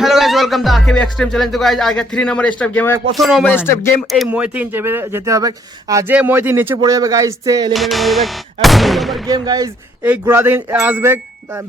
Hello guys, welcome to Akib extreme challenge. তো guys আগে 3 নম্বর step game হবে। প্রথম নম্বর স্টেপ গেম এই ময়থিন যেতে হবে, আর যে ময়থিন নিচে পড়ে যাবে গাইস সে এলিমিনেট হয়ে যাবে। আর 2 নম্বর গেম গাইস এই ঘোড়া দিন আসবে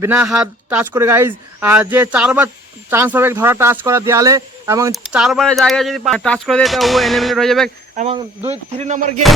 বিনা হাত টাচ করে গাইস, আর যে 4বার চান্স হবে ধরা টাচ করা দেয়ালে, এবং 4বারের জায়গায় যদি টাচ করে দেয় তো ও এলিমিনেট হয়ে যাবে। এবং 3 নম্বর গেম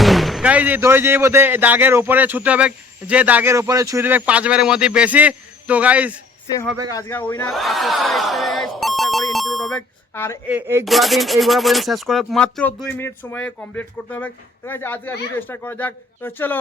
গাইস এই দড়ি দিয়ে বোধে দাগের উপরে ছুঁতে হবে, যে দাগের উপরে ছুঁয়ে দেবে 5বারের মধ্যে বেশি, তো গাইস সে হবে আজকে উইনার। আর প্রত্যেকটা স্টেপে গাইস 5টা করে ইনক্লুড হবে। আর এই ঘোড়া পর্যন্ত শেষ করে মাত্র 2 মিনিট সময়ে কমপ্লিট করতে হবে। তো গাইস আজকে ভিডিও স্টার্ট করা যাক, তো চলো।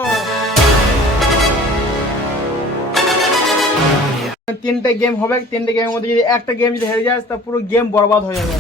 3টে গেম হবে, 3টে গেমের মধ্যে যদি একটা গেম যদি হেরে যায় তা পুরো গেম বরবাদ হয়ে যাবে।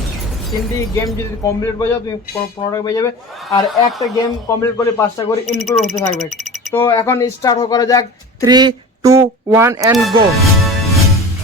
3টি গেম যদি কমপ্লিট করে যাও তুমি 15 টাকা পেয়ে যাবে, আর একটা গেম কমপ্লিট করে 5টা করে ইনক্লুড হতে থাকবে। তো এখন স্টার্ট করা যাক, 3, 2, 1 অ্যান্ড গো।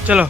চলো,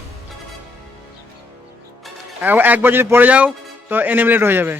একবার যদি পড়ে যাও তো এলিমিনেট হয়ে যাবে।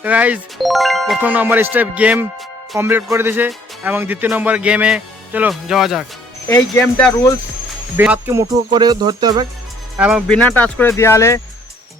তো গাইজ প্রথম নম্বর স্টেপ গেম কমপ্লিট করে দিয়েছে, এবং দ্বিতীয় নম্বর গেমে চলো যাওয়া যাক। এই গেমটা রুলস হাতকে মুঠো করে ধরতে হবে, এবং বিনা টাচ করে দেওয়ালে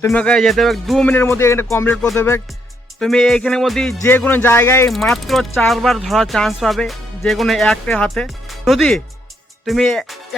তোমাকে যেতে হবে। 2 মিনিটের মধ্যে এখানে কমপ্লিট করতে হবে। তুমি এইখানের মধ্যে যে কোনো জায়গায় মাত্র 4বার ধরার চান্স পাবে, যে কোনো একটা হাতে। যদি তুমি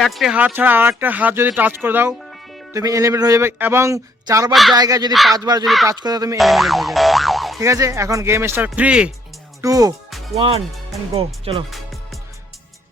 একটা হাত ছাড়া আর একটা হাত যদি টাচ করে দাও তুমি এলিমিনেট হয়ে যাবে, এবং 4বার জায়গায় যদি 5বার যদি টাচ করে দাও তুমি এলিমিনেট হয়ে যাবে। ঠিক আছে, এখন গেম স্টার্ট। 3, 2, 1 and go. চলো,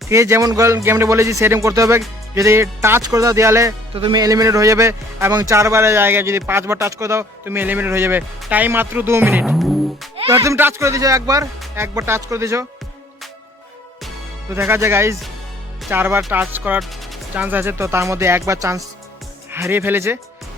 ঠিক আছে, যেমন গেমটা বলেছি সেরকম করতে হবে। যদি টাচ করে দাও দেয়ালে তো তুমি এলিমিনেট হয়ে যাবে, এবং 4বারের জায়গায় যদি 5বার টাচ করে দাও তুমি এলিমিনেট হয়ে যাবে। টাইম মাত্র 2 মিনিট। তো তুমি টাচ করে দিয়েছো, একবার টাচ করে দিয়েছো। তো দেখা যায় গাইজ 4বার টাচ করার চান্স আছে, তো তার মধ্যে একবার চান্স হারিয়ে ফেলেছে।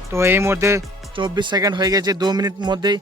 তো এই মধ্যে 24 সেকেন্ড হয়ে গেছে, 2 মিনিট মধ্যেই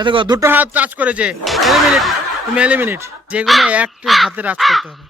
এত 2টো হাত টাচ করেছে, এলিমিনেট। তুমি এলিমিনেট। যে কোনো একটা হাতে টাচ করতে হবে,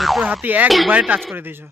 2টো হাতে একবারে টাচ করে দিয়েছো,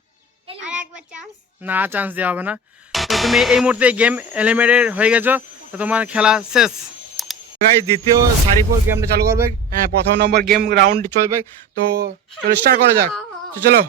না চান্স দেওয়া হবে না। তো তুমি এই মুহূর্তে গেম এলিমিনেট হয়ে গেছো, তো তোমার খেলা শেষ। গাইস দ্বিতীয় সারিফল গেমটা চালু করবে। হ্যাঁ, প্রথম নম্বর গেম রাউন্ড চলবে, তো চলো স্টার্ট করা যাক। তো চলো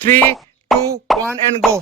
3, 2, 1 অ্যান্ড গো।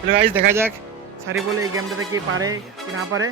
চলো গাইস দেখা যাক সারিফল এই গেমটাতে কি পারে কি না পারে।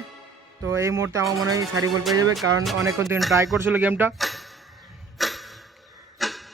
তো এই মুহূর্তে আমার মনে হয় সারিফল পেয়ে যাবে, কারণ অনেকক্ষণ থেকে ট্রাই করছিল গেমটা।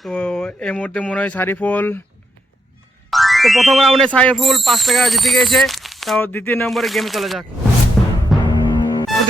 তো এই মুহূর্তে মনে হয় সারিফল, তো প্রথম রাউন্ডে সারিফুল 5 টাকা জিতে গেছে। তাও দ্বিতীয় নম্বরে গেমে চলে যাক,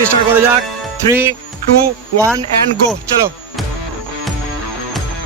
স্টার্ট করা যাক। 3, 2, 1 অ্যান্ড গো। চলো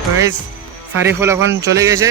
গাইস সারিফুল এখন চলে গেছে,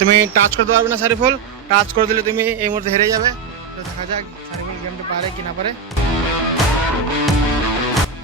তুমি টাচ করতে পারবে না। সারিফুল টাচ করে দিলে তুমি এই মুহূর্তে হেরে যাবে। তো দেখা যাক সারিফুল গেমটা পারে কি না পারে।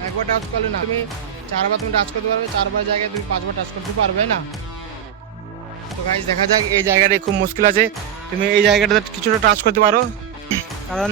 একবার টাচ করলে না, তুমি 4বার তুমি টাচ করতে পারবে, 4বার জায়গায় তুমি 5বার টাচ করতে পারবে না। তো গাইস দেখা যাক, এই জায়গাটা খুব মুশকিল আছে। তুমি এই জায়গাটাতে কিছুটা টাচ করতে পারো, কারণ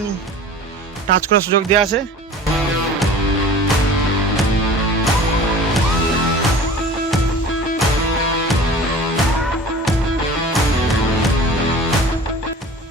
টাচ করার সুযোগ দেওয়া আছে।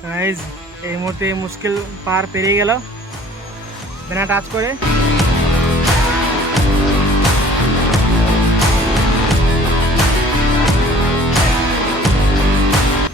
গাইস এই মুহূর্তে মুশকিল পার পেরিয়ে গেল বিনা টাচ করে।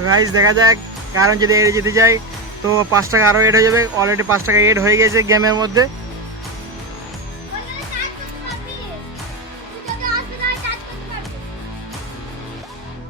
গাইস দেখা যাক, কারণ যদি এড়ে যেতে যাই তো 5 টাকা আরও এড হয়ে যাবে। অলরেডি 5 টাকা এড হয়ে গেছে গেমের মধ্যে।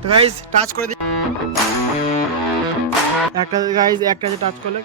তো গাইস টাচ করে দিই একটা, গাইস একটা যে টাচ করলে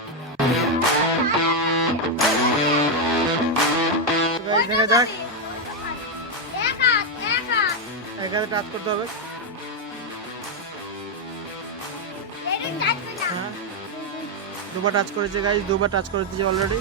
দেখা যাক, একাতে টাচ করতে হবে। হ্যাঁ, 2বার টাচ করেছে গাইস, 2বার টাচ করে দিয়েছে অলরেডি।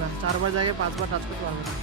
না, 4বার জায়গায় 5বার টাচ করতে পারবে না।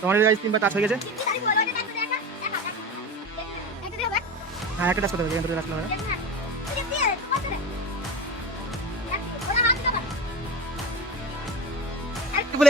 তোমার গাইস 3বার টাচ হয়ে গেছে। হ্যাঁ, একটা টাচ করতে হবে, এখান থেকে টাচ করতে হবে।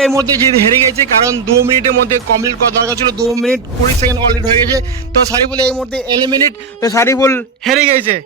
এই মুহূর্তে জিত হেরে গেছে, কারণ 2 মিনিটের মধ্যে কমপ্লিট করা দরকার ছিল। 2 মিনিট 20 সেকেন্ড অলরেডি হয়ে গেছে। তো সারিফুল এই মুহূর্তে এলিমিনেট, তো সারিফুল হেরে গেছে।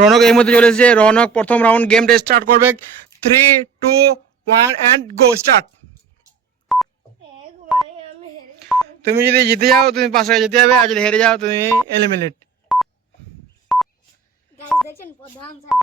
রনক এই মুহূর্তে চলে এসেছে। রনক প্রথম রাউন্ড গেমটা স্টার্ট করবে। 3 2 1 এন্ড গো স্টার্ট। তুমি যদি জিতে যাও তুমি 5 টাকা জিতে যাবে, আর যদি হেরে যাও তুমি এলিমিনেট।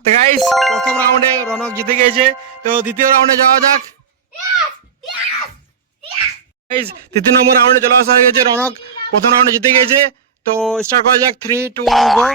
তো গাইস প্রথম রাউন্ডে রনক জিতে গিয়েছে, তো দ্বিতীয় রাউন্ডে যাওয়া যাক। গাইস তৃতীয় নম্বর রাউন্ডে চলে আসা হয়ে গেছে, রনক প্রথম রাউন্ডে জিতে গিয়েছে। তো স্টার্ট করা যাক, 3 2 1 গো।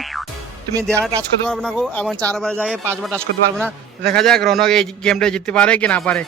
তুমি দেয়ালে টাচ করতে পারবে না গো, এবং 4বার জায়গায় 5বার টাচ করতে পারবে না। তো দেখা যাক রনক এই গেমটা জিততে পারে কি না পারে।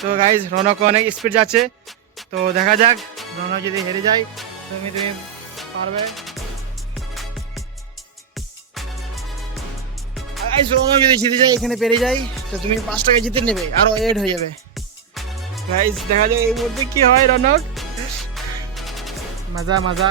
তো গাইস রনক অনেক স্পিড যাচ্ছে, তো দেখা যাক রনক যদি হেরে যায় তুমি পারবে। গাইস রনক যদি জিতে যায়, এখানে পেরে যায়, তো তুমি 5 টাকা জিতে নেবে, আরো এড হয়ে যাবে। গাইস দেখা যাক এই মুহূর্তে কি হয়। রনক মজা মজা।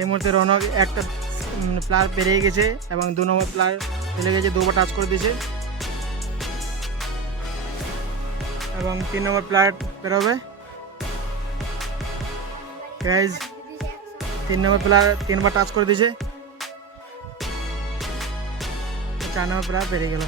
এই মুহূর্তে রনক একটা প্লেয়ার পেরিয়ে গেছে এবং 2 নম্বর প্লেয়ার ফেলে গেছে, 2বার টাচ করে দিয়েছে, এবং 3 নম্বর প্লেয়ার পেরোবে। গাইস 3 নম্বর প্লেয়ার 3বার টাচ করে দিয়েছে, 4 নম্বর প্লেয়ার পেরিয়ে গেল।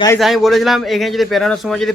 গাইস আমি বলেছিলাম এখানে যদি পেরানোর সময় যদি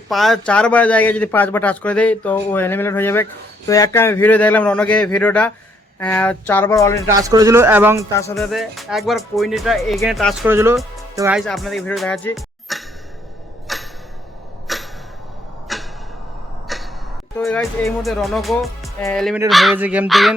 4বার জায়গায় যদি 5বার টাচ করে দেয় তো ও এলিমিনেট হয়ে যাবে। তো একটা আমি ভিডিও দেখলাম, রনকে ভিডিওটা 4বার অলরেডি টাচ করেছিল, এবং তার সাথে সাথে একবার কোইনিটা এখানে টাচ করেছিল। তো গাইস আপনাদের ভিডিও দেখাচ্ছি। তো গাইস এই মধ্যে রনকও এলিমিনেট হয়ে গেছে গেম থেকে।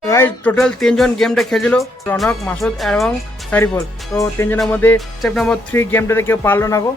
তো গাইস টোটাল 3 জন গেমটা খেলছিল, রনক, মাসুদ এবং সারিফল। তো 3 জনের মধ্যে স্টেপ নম্বর 3 গেমটাতে কেউ পারলো না গো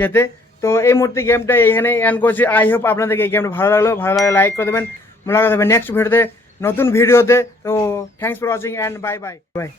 যেতে। তো এই মুহূর্তে গেমটা এখানে এন্ড করছি। আই হোপ আপনাদেরকে এই গেমটা ভালো লাগলে লাইক করে দেবেন। মোলাকাত হবে নেক্সট ভিডিওতে, নতুন ভিডিওতে। তো thanks for watching and bye bye by.